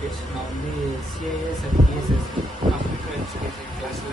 Mukesh. நான் வந்து CIS and PSS computer education கிளாஸில்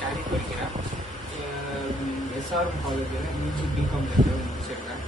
டேலி படிக்கிறேன். SRM காலேஜில் யூஜி பிகாம் முடிச்சிருக்கேன்.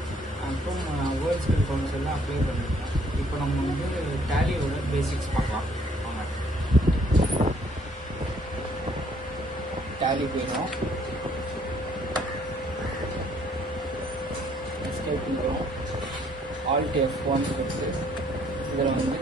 அப்புறம் வேர்ல்ட் ஸ்கில் கவுன்சிலில் அப்ளை பண்ணியிருக்கேன். இப்போ நம்ம வந்து டேலியோட பேசிக்ஸ் பார்க்கலாம். வாங்க, டேலி போயிடும். எஸ்கேப் பண்ணுறோம். ஆல்ட் F1 இருக்குது. இதில் வந்து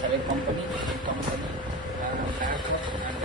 select company backup and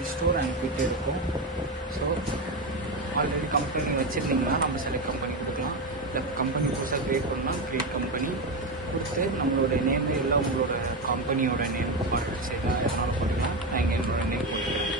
restore and quit இருக்கும். ஸோ ஆல்ரெடி கம்பெனி வச்சுருந்தீங்கன்னா நம்ம செலக்ட் கம்பெனி கொடுக்கலாம். இல்லை கம்பெனி புதுசாக க்ரியேட் பண்ணால் க்ரியேட் கம்பெனி கொடுத்து நம்மளோட நேம் இல்லை உங்களோட கம்பெனியோட நேம் பார்த்து எதனாலும் போட்டுக்கலாம். நான் இங்கே என்னோடய நேம் போட்டுக்கிறேன்.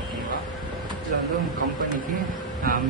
ஓகேவா? இதில் வந்து உங்கள் கம்பெனிக்கு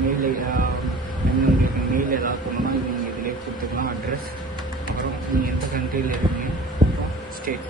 மெயில் உங்களுக்கு மெயில் ஏதாவது பண்ணணும்னா நீங்கள் இதிலே கொடுத்துக்கலாம். அட்ரஸ், அப்புறம் நீங்கள் எந்த கண்ட்ரியில் இருக்கீங்க, அப்புறம் ஸ்டேட்.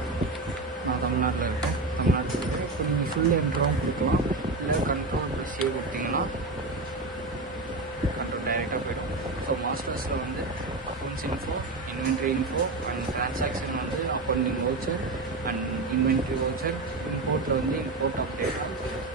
நான் தமிழ்நாட்டில் இருக்கேன். தமிழ்நாட்டில் இருக்கிறேன். இப்போ நீங்கள் ஃபுல் என்ட்ராவும் கொடுக்கலாம். இல்லை கண்ட்ரோல்+A கொடுத்தீங்கன்னா கண்ட்ரோல் டைரெக்டாக போய்டும். ஸோ மாஸ்டர்ஸில் வந்து accounts info, inventory info and transaction வந்து accounting voucher and inventory voucher. இம்போர்ட்டில் வந்து இம்போர்ட் ஆஃப் டேட்டா.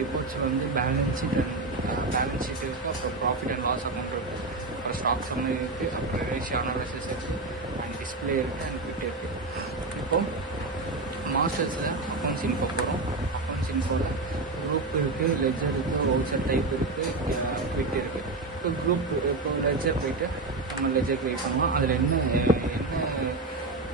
ரிப்போர்ட்ஸில் வந்து பேலன்ஸ் ஷீட் இருக்குது. அப்புறம் ப்ராஃபிட் அண்ட் லாஸ் அக்கௌண்ட் இருக்குது. அப்புறம் ஸ்டாக் சம்மரி இருக்குது. அப்புறம் ரேஷியோ அனாலிசிஸ் இருக்குது அண்ட் டிஸ்பிளே இருக்குது அண்ட் குவிட் இருக்குது. இப்போ மாஸ்டர்ஸில் அக்கௌண்ட்ஸ் இன்ஃபோ போகிறோம். அக்கௌண்ட்ஸ் இன்ஃபோவில் குரூப் இருக்குது, லெஜர் இருக்குது, வவுச்சர் டைப் இருக்குது, குவிட் இருக்குது. இப்போ குரூப் இப்போ லெஜர் போய்ட்டு நம்ம லெஜர் க்ரியேட் பண்ணலாம். அதில் என்ன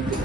இது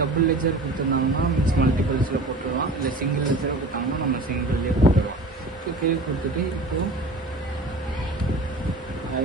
டபுள் லெஜர் கொடுத்துருந்தாங்கன்னா மீன்ஸ் மல்டிபிள்ஸில் போட்டுடலாம். இல்லை சிங்கிள் லெஜர் கொடுத்தாங்கன்னா நம்ம சிங்கிள்லேயே போட்டுடலாம். இப்போ க்ரியேட் கொடுத்துட்டு இப்போது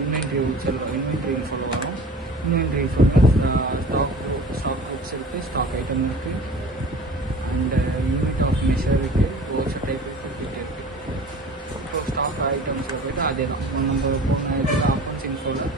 இன்வென்ட்ரி இன்ஃபோவில் வரும். இன்வென்ட்ரி இன்ஃபோவில் ஸ்டாக் புக்ஸ் இருக்குது, ஸ்டாக் ஐட்டம் இருக்குது அண்ட் யூனிட் ஆஃப் மெஷர் இருக்குது, வவுச்சர் டைப் இருக்குது, குவிட் இருக்குது. இப்போ ஸ்டாக் ஐட்டம்ஸில் போய்ட்டு அதே தான் நம்ம போன இதில் அக்கௌண்ட்ஸ் இன்ஃபோவில்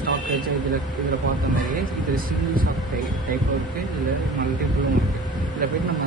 ஸ்டாக் வச்சு இதில் பார்த்த மாதிரியே இதில் சிங்கிள் ஸ்டாக் டைப்பும் இருக்குது, இல்லை மல்டிபிளும் இருக்குது. இதில் போய்ட்டு நம்ம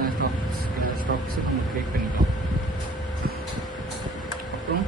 ஸ்டாக்ஸு நம்ம க்ரியேட் பண்ணிக்கலாம். அப்புறம்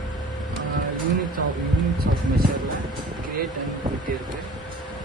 யூனிட்ஸ் ஆஃப் மெஷரில் கிரியேட் அண்ட் குவிட் இருக்குது.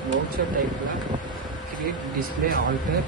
வவுச்சர் டைப்பில் create, display, alter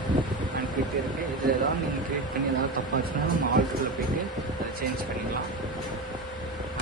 and quit இருக்குது. இதில் ஏதாவது நீங்கள் க்ரியேட் பண்ணி ஏதாவது தப்பாச்சுன்னா நம்ம ஆல்டரில் போய்ட்டு அதை சேஞ்ச் பண்ணிக்கலாம்.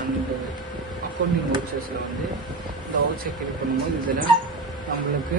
அண்ட் அக்கௌண்டிங் வவுச்சர்ஸில் வந்து இந்த வவுச்சர் கிரியேட் பண்ணும்போது இதில் நம்மளுக்கு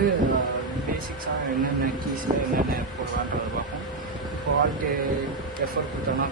பேசிக்ஸாக என்னென்ன கீஸில் என்னென்ன போடலான்றதை பார்ப்போம். இப்போ ஆல்ட்டு எஃபர் கொடுத்தோன்னா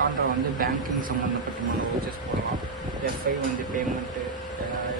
கான்ட்ரா வந்து பேங்கிங் சம்மந்தப்பட்டமான வவுச்சர்ஸ் போடலாம். F5 வந்து பேமெண்ட்டு,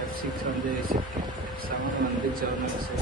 F6 வந்து ரிசிப்ட், F7 வந்து ஜேர்னல்ஸு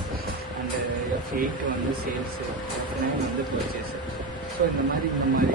அண்டு F8 வந்து சேல்ஸு, F9 வந்து பர்ச்சேஸு. ஸோ இந்த மாதிரி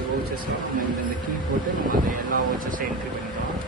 வவுச்சர்ஸ்லாம் நம்ம இந்த கீ போட்டு நம்ம அதை எல்லா வவுச்சர்ஸையும் என்ட்ரி பண்ணிக்கலாம்.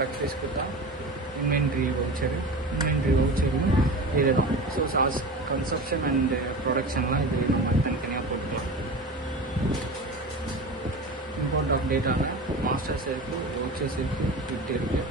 பேக்ஸ்பேஸ் கொடுத்தா இன்வென்ட்ரி வவுச்சரும் இது தான். ஸோ கன்சப்ஷன் அண்டு ப்ரொடக்ஷன்லாம் இது நம்ம தனித்தனியாக போட்டுக்கலாம். இம்போர்ட் ஆஃப் டேட்டாவில் மாஸ்டர்ஸ் இருக்குது, வவுச்சர்ஸ் இருக்குது, குவிட் இருக்குது.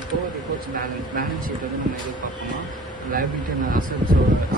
இப்போது ரிப்போர்ட்ஸ் பேலன்ஸ் ஷீட் வந்து நம்ம எதிர்பார்க்கணும்னா லைபிலிட்டி அண்ட்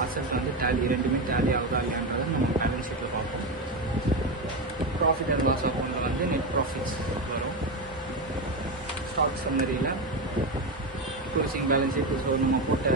அசெட்ஸ் வந்து டேலி ரெண்டுமே டேலி ஆகுதா இல்லையான்றதை நம்ம பேலன்ஸ் ஷீட்டில் பார்ப்போம். ப்ராஃபிட் அண்ட் லாஸ் அக்கௌண்ட்டில் வந்து நெட் ப்ராஃபிட்ஸ் வரும். ஸ்டாக் சம்மரியில் க்ளோசிங் பேலன்ஸ் ஷீட் நம்ம போட்ட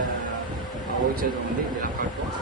வவுச்சர்ஸ் வந்து இதெல்லாம் காட்டுவோம்.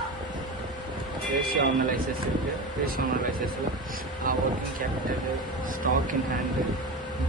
ரேஷியோ அனலைசஸ் இருக்குது. ரேஷியோ அனலைசஸில் working capital, stock in hand,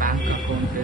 bank account,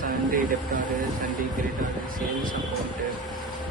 sundry டெப்டாரு, sundry creditors, sales account,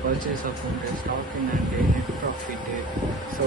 purchase account, stock in hand, net profit, so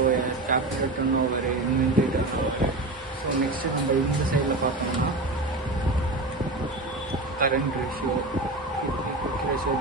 capital turnover, inventory turnover. So next நம்ம இந்த சைடில் பார்த்தோம்னா current ratio,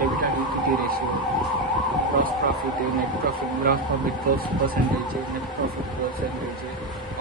debit and equity ratio, gross profit, net profit, gross profit percentage, net profit percentage,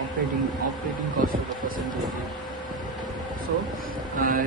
operating cost of the percentage. So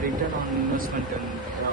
return on investment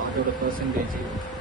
அதோட percentage.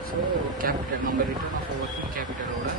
So capital நம்ம return of working capital ஓட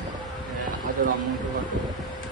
அதோட amount வருது.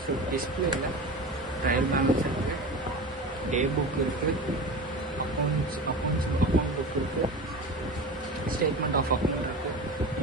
So டிஸ்பிளேயில் trial balance இருக்குது, day book இருக்குது, account book இருக்குது, statement of account இருக்குது,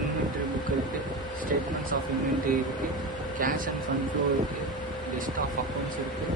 இன்வென்ட்ரி புக் இருக்குது, ஸ்டேட்மெண்ட்ஸ் ஆஃப் இன்வென்ட்ரி இருக்குது, கேஷ் அண்ட் ஃபண்ட் ஃப்ளோ இருக்குது, லிஸ்ட் ஆஃப் அக்கௌண்ட்ஸ் இருக்குது,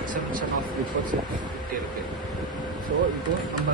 எக்ஸப்ஷன் ஆஃப் ரிப்போர்ட்ஸ் இருக்குது. ஸோ இப்போ நம்ம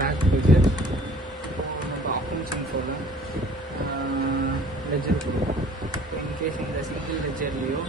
பேக் போய்ட்டு நம்ம அக்கௌண்ட்ஸ் இன்ஃபோவில் லெஜர் கொடுக்கும். இன்கேஸ் இந்த சிங்கிள் லெஜர்லேயோ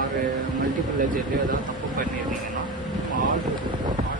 ஆர் மல்டிபிள் லெஜர்லையோ ஏதாவது தப்பு பண்ணியிருந்தீங்கன்னா ஆர்டர் கொடுத்தோம்னா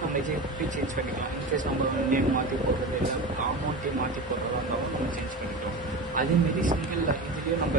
நம்ம எப்படி சேஞ்ச் பண்ணிக்கலாம். இன்கேஸ் நம்ம நேம் மாற்றி போடுறது இல்லை அமௌண்ட்டையும் மாற்றி போடுறதா இருந்தாலும் நம்ம சேஞ்ச் பண்ணிக்கலாம். அதேமாரி சிங்கிள் இதுலேயும் நம்ம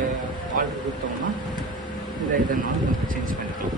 ஆர்டர் கொடுத்தோம்னா இதனாலும் நம்ம சேஞ்ச் பண்ணிக்கலாம்.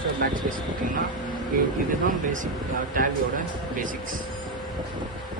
ஸோ பேக் ஸ்பேஸ் கொடுத்திங்கன்னா இதுதான் பேசிக் டேலியோட பேசிக்ஸ்.